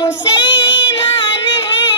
मुसलमान है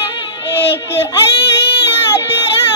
एक अल्लाह तेरा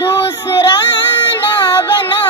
दूसरा ना बना,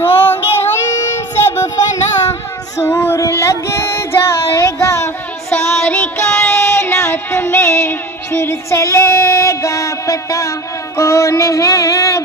होंगे हम सब फना सूर लग जाएगा सारी कायनात में, फिर चलेगा पता कौन है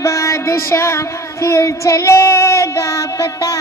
बादशाह, फिर चलेगा पता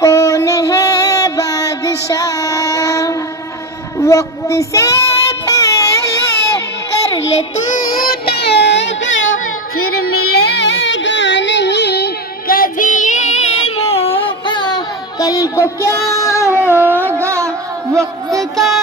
कौन है बादशाह। वक्त से पहले कर ले तू तौबा, फिर मिलेगा नहीं कभी ये मौका, कल को क्या होगा वक्त का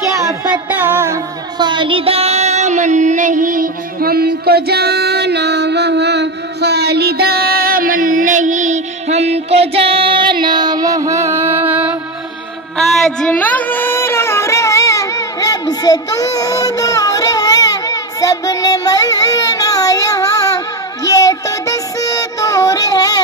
क्या पता, खाली दामन नहीं हमको जाना वहाँ, खाली दामन नहीं हमको जाना वहाँ। आज मगरूर है रब से तू दूर है, सबने मरना यहाँ ये तो दस्तूर है,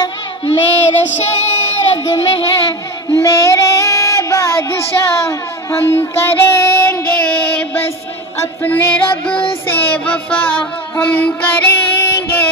मेरे शेरग में है मेरे बादशाह, हम करेंगे बस अपने रब से वफा, हम करेंगे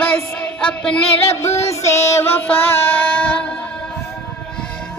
बस अपने रब से वफा।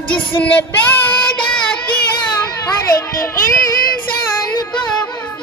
जिसने पैदा किया हर एक इंसान को,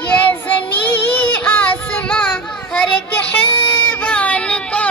ये ज़मीन आसमां हर एक हैवान को,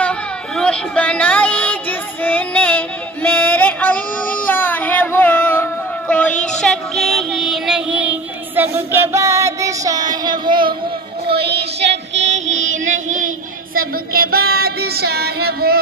रूह बनाई जिसने मेरे अल्लाह है वो, कोई शक ही नहीं सबके बादशाह है वो, कोई शक ही नहीं सबके बादशाह है वो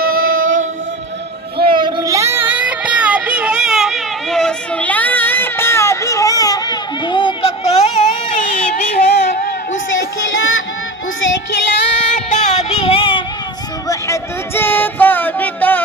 रुलाता भी है वो सुलाता भी है, भूख कोई भी है उसे खिलाता भी है, सुबह तुझको भी तो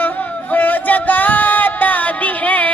वो जगाता भी है,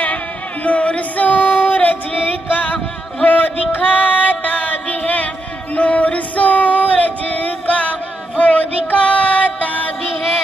नूर सूरज का वो दिखाता भी है, नूर सूरज का वो दिखाता भी है।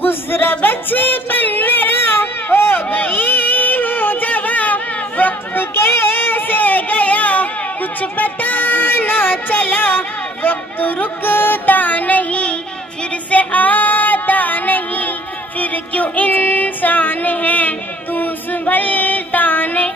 गुजरा बचपन मेरा हो गई हूँ जवा, वक्त कैसे गया कुछ पता ना चला, वक्त रुकता नहीं फिर से आता नहीं, फिर क्यों इंसान है तू संभलता नहीं,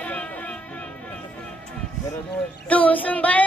तू संभल